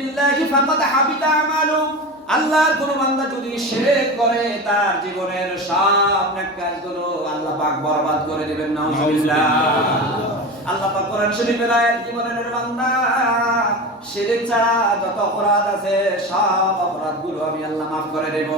বিল্লাহি ফাকাদ হাবিতা আমালু, আল্লাহর কোন বান্দা যদি শিরক করে তার জীবনের সব নেক কাজগুলো আল্লাহ পাক বরবাদ করে দিবেন। নাউজুবিল্লাহ। আল্লাহ পাক কোরআন শরীফের আয়াত জীবনের বান্দা শিরক ছাড়া যত অপরাধ আছে সব অপরাধগুলো আমি আল্লাহ maaf করে দেব।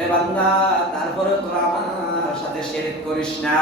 রে বান্দা তারপরে তোরা আমার সাথে শিরক করিস না।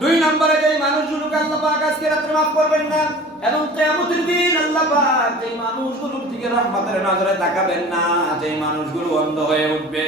দুই নম্বরে যে মানুষগুলোকে আল্লাহ পাক আজকে রাতে maaf করবেন না এবং কিয়ামতের দিন আল্লাহ পাক যে মানুষগুলোর দিকে রহমতের নজরে তাকাবেন না, যে মানুষগুলো অন্ধ হয়ে উঠবে,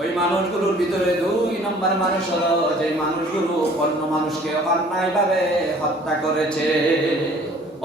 ওই মানুষগুলোর ভিতরে দুই নম্বর মানুষ হলো যে মানুষগুলো অন্য মানুষকে অন্যায়ভাবে হত্যা করেছে।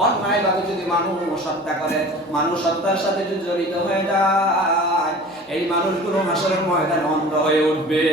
অন্যায়ভাবে যদি মানুষ হত্যা করে, মানুষ হত্যার সাথে যদি জড়িত হয়ে যায়, এই মানুষগুলো হাসরের ময়দানে অন্ধ হয়ে উঠবে।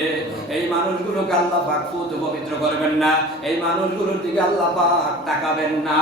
এই মানুষগুলোকে আল্লাহ পাক পুত পবিত্র করবেন না, এই মানুষগুলোর দিকে আল্লাহ পাক তাকাবেন না।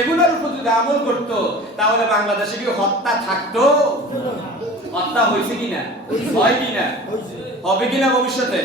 এগুলোর উপর যদি আমল করতো তাহলে বাংলাদেশে কি হত্যা থাকতো? হত্যা হয়েছে কিনা, হয় কিনা, হবে কিনা ভবিষ্যতে?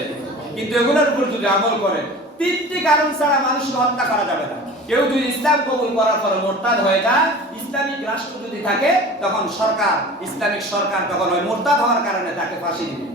কিন্তু এগুলোর উপর যদি আমল করে, তিনটি কারণ ছাড়া মানুষকে হত্যা করা যাবে না। কেউ যদি ইসলাম কবুল করার পর মুরতাদ হয়ে যায়, ইসলামিক রাষ্ট্র যদি থাকে, তখন সরকার, ইসলামিক সরকার তখন ওই মুরতাদ হওয়ার কারণে তাকে ফাঁসি দিবে।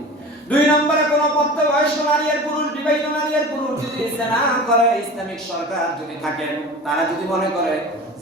দুই নম্বরে কোন প্রাপ্তবয়স্ক নারী আর পুরুষ, বিবাহিত নারী আর পুরুষ যদি জিনা করে, ইসলামিক সরকার যদি থাকেন, তারা যদি মনে করে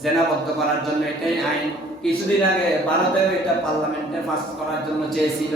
জিনা বন্ধ করার জন্য এটাই আইন, কিছুদিন আগে ভারতেও এটা পার্লামেন্টে পাস করার জন্য চেয়েছিল,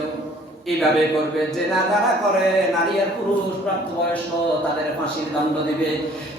এইভাবে করবে। জিনা যারা করে নারী আর পুরুষ প্রাপ্তবয়স্ক তাদের ফাঁসির দণ্ড দিবে।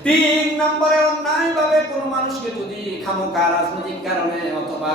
তিন নম্বরে অন্যায়ভাবে কোন মানুষকে যদি খামোকা রাজনৈতিক কারণে অথবা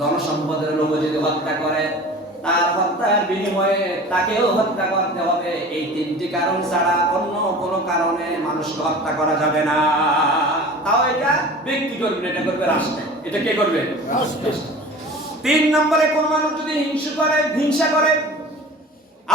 ধনসম্পদের লোভে যদি হত্যা করে, তার হত্যার বিনিময়ে তাকেও হত্যা করতে হবে। এই তিনটি কারণ ছাড়া অন্য কোনো কারণে মানুষকে হত্যা করা যাবে না। তাও এটা ব্যক্তি করবে, এটা করবে রাষ্ট্র। এটা কে করবে? রাষ্ট্র। তিন নম্বরে কোন মানুষ যদি হিংসা করে,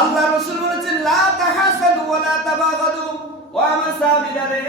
আল্লাহ রাসূল বলেছেন লা তাহাসাদু ওয়া লা তাবাগাদু, ওয়া মাসাবিদারে,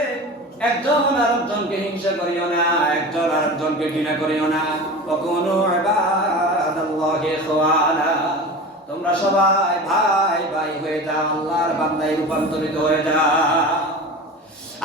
একজন আরেকজনকে হিংসা করিও না, একজন আরেকজনকে ঘৃণা করিও না। ওয়াকুনু ইবাদাল্লাহি ইখওয়ানা, তোমরা সবাই ভাই ভাই হয়ে যাও, আল্লাহর বান্দায় রূপান্তরিত হয়ে যাও।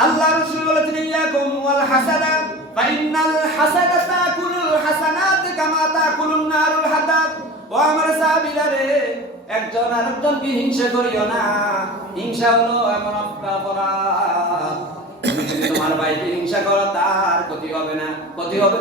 আল্লাহ রাসূল বলেছেন ইয়াকুম ওয়াল হাসাদা ফাইন্নাল হাসাদা তাকুলুল হাসানাত কামা তাকুলুন নারুল হাতাব। ও আমার সাহাবীরা, একজন আরেকজনকে হিংসা করিও না। হিংসা হলো এমন একটা অপরাধ, তুমি যদি তোমার ভাইকে হিংসা করো তার ক্ষতি হবে না, ক্ষতি হবে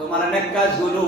তোমার নেক কাজগুলো।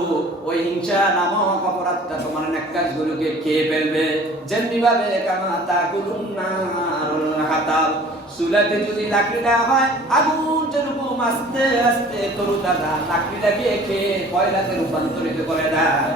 ওই হিংসা নামক অপরাধটা তোমার নেক কাজগুলোকে খেয়ে ফেলবে। যেমনি ভাবে কামা তাকুলুন নারুল হাতাব, চুলাতে যদি লাকড়ি দেওয়া হয়, আগুন যেরকম আস্তে আস্তে তরুতাজা লাকড়িটাকে খেয়ে কয়লাতে রূপান্তরিত করে দেয়,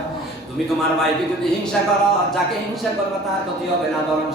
তুমি তোমার ভাইকে যদি হিংসা করো, যাকে হিংসা করবে তার ক্ষতি হবে না, বরং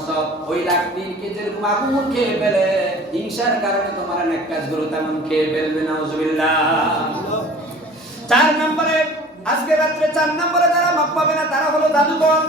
ওই লাকড়িকে যেরকম আগুন খেয়ে ফেলে, হিংসার কারণে তোমার নেক কাজগুলো তেমন খেয়ে ফেলবে। নাউজুবিল্লাহ। চার নম্বরে, আজকে রাত্রে 4 নম্বরে যারা মাপ পাবে না তারা হলো জাদুকর।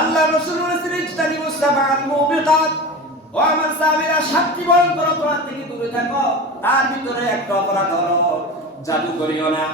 আল্লাহ রাসূল বলেছেন ইজতানিবুস সাবআল মুবিকাত, ও আমার সাহাবীরা 7টি ভয়ঙ্কর অপরাধ থেকে দূরে থাকো। তার ভিতরে একটা অপরাধ হলো জাদু করিও না,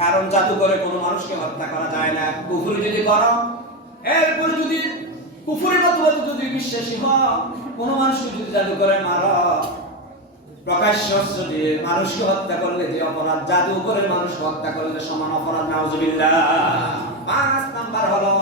কারণ জাদু করে কোনো মানুষকে হত্যা করা যায় না। কুফরি যদি করো, এরপরে যদি কুফরি মতবাদ যদি বিশ্বাসী হও, কোনো মানুষকে যদি জাদু করে মারো, প্রকাশ্য দিয়ে মানুষকে হত্যা করলে যে অপরাধ, জাদু করে মানুষকে হত্যা করলে সমান অপরাধ। নাউজুবিল্লাহ। 5 নাম্বার হলো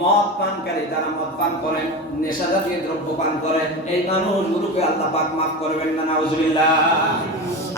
মদ পানকারী, যারা মদ পান করে, নেশা জাতীয় দ্রব্য পান করে, এই মানুষগুলোকে আল্লাহ পাক মাফ করবেন না। নাউজুবিল্লাহ।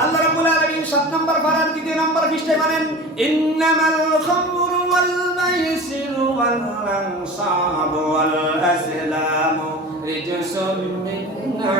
আল্লাহ রাব্বুল আলামিন 7 নম্বর পারার 2 নম্বর পৃষ্ঠায় বলেন ইন্নামাল খামরু ওয়াল মাইসিরু ওয়াল আনসাবু ওয়াল আসলামু রিজসুম মিন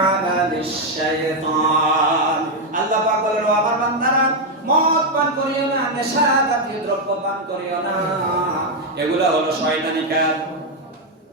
আমালিশ শাইতান। আল্লাহ পাক বলেন, ও আমার বান্দারা, মদ পান করিও না, নেশা জাতীয় দ্রব্য পান করিও না, এগুলা হলো শয়তানি কাজ।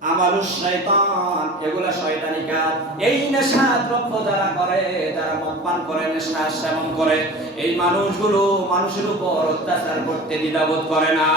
আমালুশ শয়তান, এগুলা শয়তানি কাজ। এই নেশা দ্রব্য যারা করে, যারা মদ পান করে, নেশা সেবন করে, এই মানুষগুলো মানুষের উপর অত্যাচার করতে দ্বিধাবোধ করে না।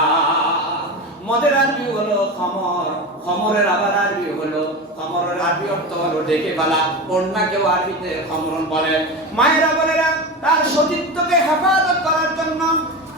মদের আরবি হলো খমর, খমরের আবার আরবি হলো, খমরের আরবি অর্থ হলো ডেকে ফেলা, কন্যাকেও আরবিতে খমরন বলে। মায়েরা বোনেরা তার সতীত্বকে হেফাজত করার জন্য,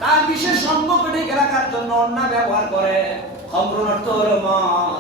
তার বিশেষ অঙ্গকে ঢেকে রাখার জন্য অন্যা ব্যবহার করে। খমরন অর্থ হলো মদ,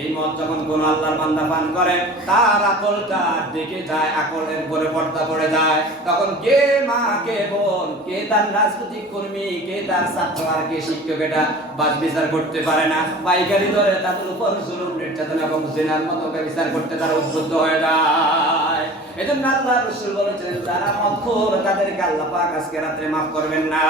এই মদ যখন কোন আল্লাহর বান্দা পান করে তার আকলটা দিকে যায়, আকলের উপরে পর্দা পড়ে যায়। তখন কে মা, কে বোন, কে তার রাজনৈতিক কর্মী, কে তার ছাত্র আর কে শিক্ষক এটা বাদ বিচার করতে পারে না। পাইকারি দরে তাদের উপর জুলুম নির্যাতন এবং জিনার মতো বিচার করতে তারা উদ্বুদ্ধ হয়ে যায়। এজন্য আল্লাহ রাসূল বলেছেন যারা মদখোর তাদেরকে আল্লাহ পাক আজকে রাতে maaf করবেন না।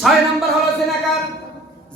6 নাম্বার হলো জিনাকার।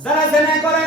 যারা জিনা করে,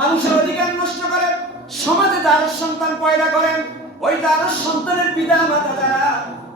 মানুষের অধিকার নষ্ট করে, সমাজে দারুস সন্তান পয়দা করেন, ওই দারুস সন্তানের পিতা মাতা যারা,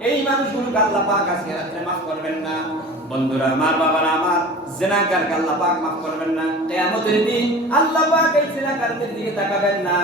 এই মানুষগুলোকে আল্লাহ পাক আজকে রাতে maaf করবেন না। বন্ধুরা আমার, বাবারা আমার, জিনাকারকে আল্লাহ পাক maaf করবেন না। কিয়ামতের দিন আল্লাহ পাক এই জিনাকারদের দিকে তাকাবেন না,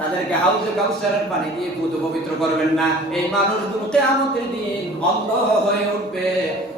তাদেরকে হাউজে কাউসারের পানি দিয়ে পুত পবিত্র করবেন না। এই মানুষগুলো কিয়ামতের দিন অন্ধ হয়ে উঠবে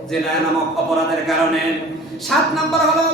জিনা নামক অপরাধের কারণে। 7 নাম্বার হলো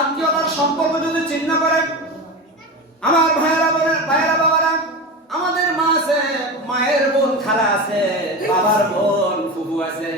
আত্মীয়তার সম্পর্ক যদি ছিন্ন করে। আমার ভাইয়েরা, বাবারা, আমাদের মা আছে, মায়ের বোন খালা আছে, বাবার বোন ফুফু আছে,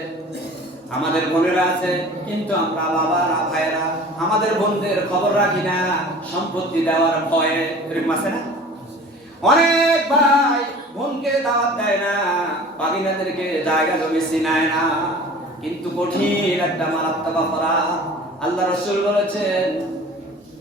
আমাদের বোনেরা আছে, কিন্তু আমরা বাবারা, ভাইয়েরা আমাদের বোনদের খবর রাখি না, সম্পত্তি দেওয়ার ভয়ে। এরকম আছে না? অনেক ভাই বোনকে দাওয়াত দেয় না, ভাগিনাদেরকে জায়গা জমি চিনায় না, কিন্তু কঠিন একটা মারাত্মক অপরাধ। আল্লাহ রাসূল বলেছেন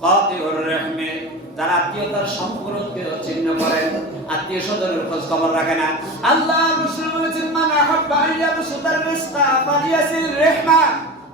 কাতিউর রহমে, যারা আত্মীয়তার সম্পর্ককে ছিন্ন করে, আত্মীয় স্বজনের খোঁজ খবর রাখে না। আল্লাহ রাসূল বলেছেন মান আহাব্বা আইয়াবসুতার রিজকা ফালিয়াসির রাহমা।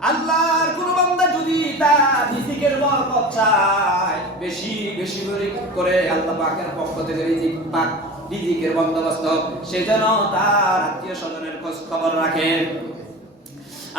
আল্লাহর কোন বান্দা যদি তার রিজিকের বরকত চায়, বেশি বেশি করে আল্লাহ পাকের পক্ষ থেকে রিজিকের বন্দোবস্ত, সেজন্য তার আত্মীয় স্বজনের খোঁজ খবর রাখে।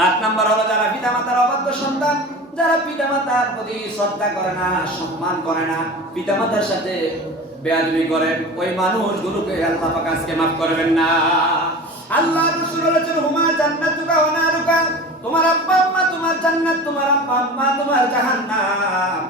8 নাম্বার হলো যারা পিতামাতার অবাধ্য সন্তান, যারা পিতামাতার প্রতি শ্রদ্ধা করে না, সম্মান করে না, পিতামাতার সাথে বেয়াদবি করে, ওই মানুষগুলোকে আল্লাহ পাক আজকে maaf করবেন না। আল্লাহ রাসূল বলেছেন হুমা জান্নাতুকা ওয়া নারুকা, তোমার আব্বা আম্মা তোমার জান্নাত, তোমার আব্বা আম্মা তোমার জাহান্নাম।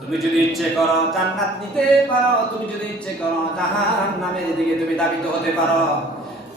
তুমি যদি ইচ্ছে করো জান্নাত নিতে পারো, তুমি যদি ইচ্ছে করো জাহান্নামের দিকে তুমি ধাবিত হতে পারো।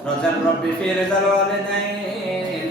রাজার রব্বি ফি রিজাল ওয়ালিদাইন,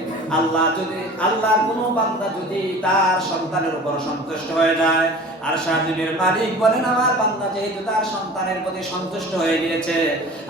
আল্লাহর কোন বান্দা যদি তার সন্তানের উপর সন্তুষ্ট হয়ে যায়, আর শাহিনের মালিক বলেন আমার বান্দা যেহেতু তার সন্তানের প্রতি সন্তুষ্ট হয়ে গিয়েছে,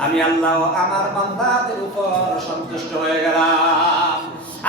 আমি আল্লাহ আমার বান্দাদের উপর সন্তুষ্ট হয়ে গেলাম।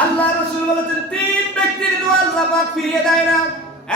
আল্লাহ রাসূল বলেছেন 3 ব্যক্তির দোয়া আল্লাহ পাক ফিরিয়ে দেয় না।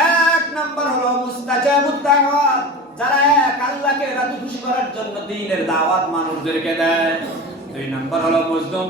1 নাম্বার হলো মুস্তাজাবুদ দাওয়াত, যারা এক আল্লাহকে রাজি খুশি করার জন্য দ্বীনের দাওয়াত মানুষদেরকে দেয়। 2 নাম্বার হলো মজলুম,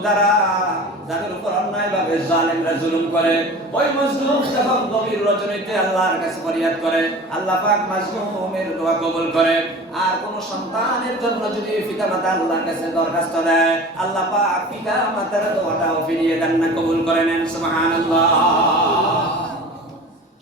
যাদের উপর অন্যায়ভাবে জালেমরা জুলুম করে, ওই মজলুম যখন গভীর রজনীতে আল্লাহর কাছে ফরিয়াদ করে, আল্লাহ পাক মাজলুমের দোয়া কবুল করে। আর কোন সন্তানের জন্য যদি পিতামাতা আল্লাহর কাছে দরখাস্ত দেয়, আল্লাহ পাক পিতামাতার দোয়াটাও ফিরিয়ে দেন না, কবুল করে নেন। সুবহানাল্লাহ।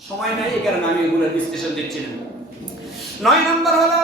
সময় নাই, এই কারণে আমি এগুলোর বিশ্লেষণ দিচ্ছি না। 9 নাম্বার হলো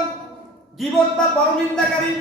গীবত বা পরনিন্দাকারী।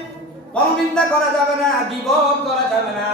পরনিন্দা করা যাবে না, গীবত করা যাবে না,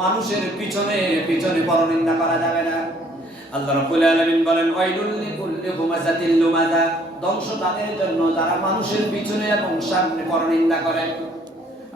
মানুষের পিছনে পিছনে পরনিন্দা করা যাবে না। আল্লাহ রাব্বুল আলামিন বলেন ওয়াইলুল লিকুল্লি হুমাযাতিল লুমাযা, ধ্বংস তাদের জন্য যারা মানুষের পিছনে এবং সামনে পরনিন্দা করে।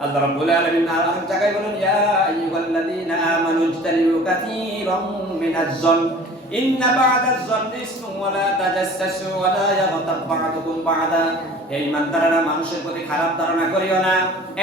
আল্লাহ রাব্বুল আলামিন আর জায়গায় বলেন ইয়া আইয়ুহাল্লাযীনা আমানু ইজতানিবু কাসীরাম মিনাজ-জন ইন্না বা'দাজ-জন্নি ইসমুন ওয়া লা তাজাসসাসু ওয়া লা ইয়াগতাব বা'দুকুম বা'দা। এই ইমানদাররা মানুষের প্রতি খারাপ ধারণা করিও না,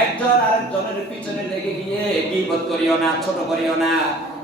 একজন আরেকজনের পিছনে লেগে গিয়ে গীবত করিও না, ছোট করিও না।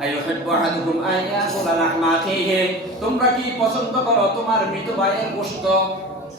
আইয়ুহিব্বু আহাদুকুম আইয়াকুলা লাহমা আখিহি, তোমরা কি পছন্দ করো তোমার মৃত ভাইয়ের গোশত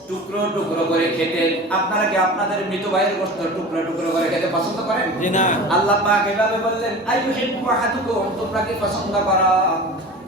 টুকরো টুকরো করে খেতে? আপনারা কি আপনাদের মৃত ভাইয়ের গোশত টুকরো টুকরো করে খেতে পছন্দ করেন? জি না। আল্লাহ পাক এভাবে বললেন আইয়ুহিব্বু আহাদুকুম, তোমরা কি পছন্দ করো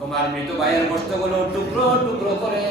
তোমার মৃত ভাইয়ের গোশতগুলো টুকরো টুকরো করে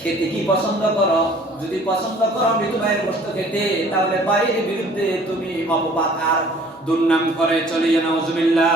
খেতে কি পছন্দ করো? যদি পছন্দ করো মৃত ভাইয়ের গোশত খেতে, তাহলে ভাইয়ের বিরুদ্ধে তুমি অপবাদ আর দুর্নাম করে চলিয়ে নাউজুবিল্লাহ।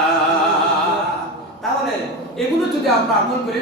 তাহলে এগুলো যদি আমরা আমল করি,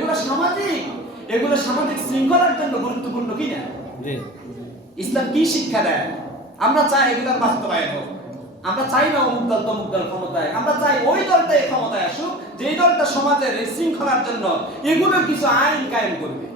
এগুলো সামাজিক শৃঙ্খলার জন্য গুরুত্বপূর্ণ কি না? ইসলাম কি শিক্ষা দেয়? আমরা চাই এগুলোর বাস্তবায়ন হোক। আমরা চাই না অমুক দল তমুক দল ক্ষমতায়, আমরা চাই ওই দলটাই ক্ষমতায় আসুক যেই দলটা সমাজের এই শৃঙ্খলার জন্য এগুলোর কিছু আইন কায়েম করবে।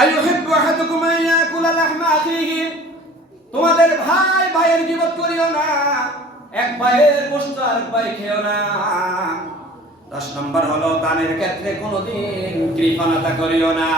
আইয়ুহিব্বু আহাদুকুম আইয়াকুলা লাহমা আখিহি, তোমাদের ভাই ভাইয়ের গীবত করিও না, এক ভাইয়ের গোশত আরেক ভাই খেও না। 10 নম্বর হলো দানের ক্ষেত্রে কোনোদিন কৃপণতা করিও না।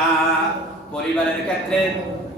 পরিবারের ক্ষেত্রে,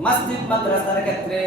মসজিদ মাদ্রাসার ক্ষেত্রে,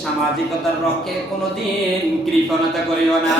সামাজিকতার রক্ষে কোনোদিন কৃপণতা করিও না।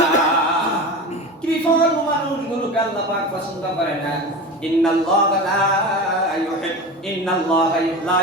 কৃপণ মানুষগুলোকে আল্লাহ পাক পছন্দ করে না। ইন্নাল্লাহা লা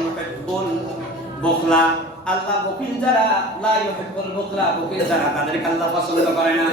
ইউহিব্বুল বুখলা, আল্লাহ বখিল যারা, লা ইউহিব্বুল বুখলা, বখিল যারা, তাদেরকে আল্লাহ পছন্দ করে না।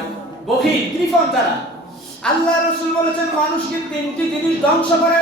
বখিল, কৃপণ যারা, আল্লাহ রাসূল বলেছেন মানুষকে তিনটি জিনিস ধ্বংস করে।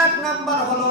এক নাম্বার হলো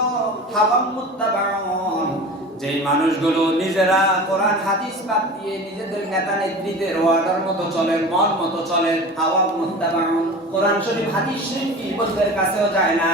হাওয়াম মুত্তাবাউন, যেই মানুষগুলো নিজেরা কোরআন হাদিস বাদ দিয়ে নিজেদের নেতা নেত্রীদের ওয়ার্ডার মতো চলে, মন মতো চলে। হাওয়াম মুত্তাবাউন, কোরআন শরীফ হাদিস শরীফ কি বলতে কাছেও যায় না।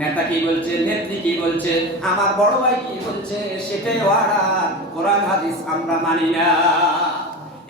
নেতা কি বলছে, নেত্রী কি বলছে, আমার বড় ভাই কি বলছে, সেটাই ওয়ার্ডার, কোরআন হাদিস আমরা মানি না।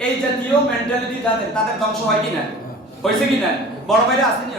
এই জাতীয় মেন্টালিটি যাদের, তাদের ধ্বংস হয় কিনা, হয়েছে কিনা? বড় ভাইরা আসেনি,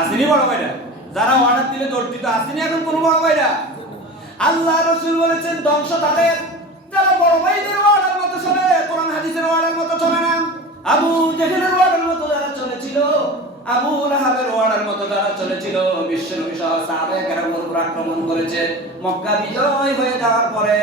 আসেনি বড় ভাইরা, যারা অর্ডার দিলে দৌড় দিত, আসেনি এখন কোন বড় ভাইরা? আল্লাহ রাসূল বলেছেন ধ্বংস তাদের যারা বড় ভাইদের অর্ডার মতো চলে, কোরআন হাদিসের অর্ডার মতো চলে না। আবু জাহেলের অর্ডার মতো যারা চলেছিল, আবু লাহাবের অর্ডার মতো যারা চলেছিল, বিশ্বনবী সহ সাহাবায়ে কেরামের উপর আক্রমণ করেছে। মক্কা বিজয় হয়ে যাওয়ার পরে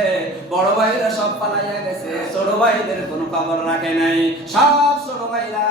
বড় ভাইরা সব পালাইয়া গেছে, ছোট ভাইদের কোনো খবর রাখে নাই। সব ছোট ভাইরা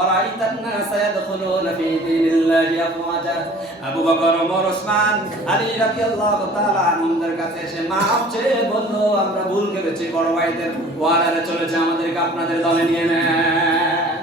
ওরাইতান নাস ইয়াদখুলুনা ফি দীনিল্লাহি আফওয়াজা, আবু বকর, ওমর, ওসমান, আলী রাদিয়াল্লাহু তাআলা আনহুদের কাছে এসে মাফ চেয়ে বলল, আমরা ভুল করেছি, বড় ভাইদের ওয়ার্ডারে চলেছে, আমাদেরকে আপনাদের দলে নিয়ে নেন।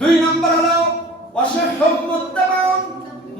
দুই নম্বর হলো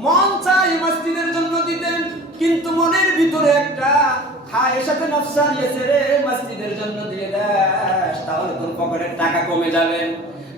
মন চাই মসজিদের জন্য দিতেন, কিন্তু মনের ভিতরে একটা খায়ের সাথে নফসানি আছে রে, মসজিদের জন্য দিয়ে দাস তাহলে তোর পকেটের টাকা কমে যাবে।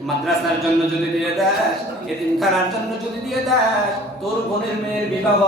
মাদ্রাসার জন্য যদি দিয়ে দাস, এতিমখানার জন্য যদি দিয়ে দাস, তোর বোনের মেয়ের বিবাহ,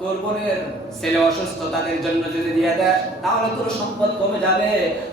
তোর বোনের ছেলে অসুস্থ, তাদের জন্য যদি দিয়ে দাস, তাহলে তোর সম্পদ কমে যাবে।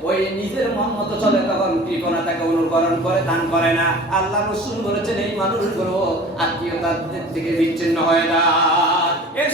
ওই নিজের মন মতো চলে, তখন কৃপণতাকে অনুকরণ করে, দান করে না। আল্লাহ রাসূল বলেছেন এই মানুষগুলো আত্মীয়তার থেকে বিচ্ছিন্ন হয়ে যায়, এর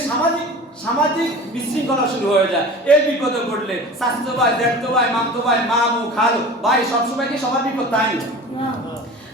সামাজিক বিশৃঙ্খলা শুরু হয়ে যায়। এই বিপদে পড়লে চাচতো ভাই, জ্যাঠতো ভাই, মামতো ভাই, মামু, খালু ভাই, সবসময় কি সবার বিপদ তাই না?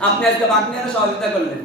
আপনি আজকে বাগনিয়ারে সহযোগিতা করলেন,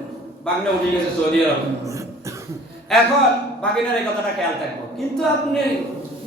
বাগনা উঠে গেছে সৌদি আরব, এখন বাগিনার এই কথাটা খেয়াল থাকবো, কিন্তু আপনি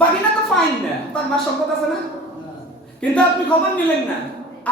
বাগিনা তো ফাইন না, তার মা সম্পদ আছে না, কিন্তু আপনি খবর নিলেন না,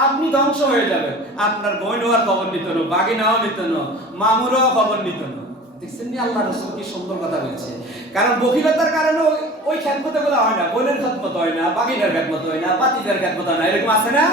আপনি ধ্বংস হয়ে যাবেন। আপনার বোনও আর খবর নিত না, বাগিনাও নিত না, মামুরও খবর নিত না। দেখছেন নি আল্লাহ রাসূল কি সুন্দর কথা বলছে? কারণ বখিলতার কারণে ওই খেদমতগুলো হয় না, বোনের খেদমত হয় না, বাগিনার খেদমত হয় না, বাতিজার খেদমত হয় না, এরকম আছে না?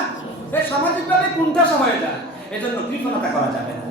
এই সামাজিকভাবে কোনটা সময় যায়, এজন্য কৃপণতা করা যাবে না।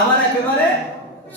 আমার একেবারে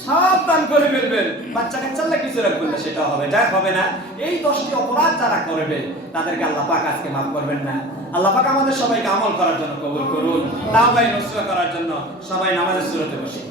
সব দান করে ফেলবেন, বাচ্চা কাচ্চারা কিছু রাখবেন না, সেটা হবে, যা হবে না। এই 10টি অপরাধ যারা করবে তাদেরকে আল্লাহ পাক আজকে মাফ করবেন না। আল্লাহ পাক আমাদের সবাইকে আমল করার জন্য কবুল করুন। তাওবাহ নসুহা করার জন্য সবাই নামাজের সুরতে বসে,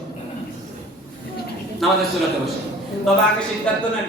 তবে আগে সিদ্ধান্ত নেন।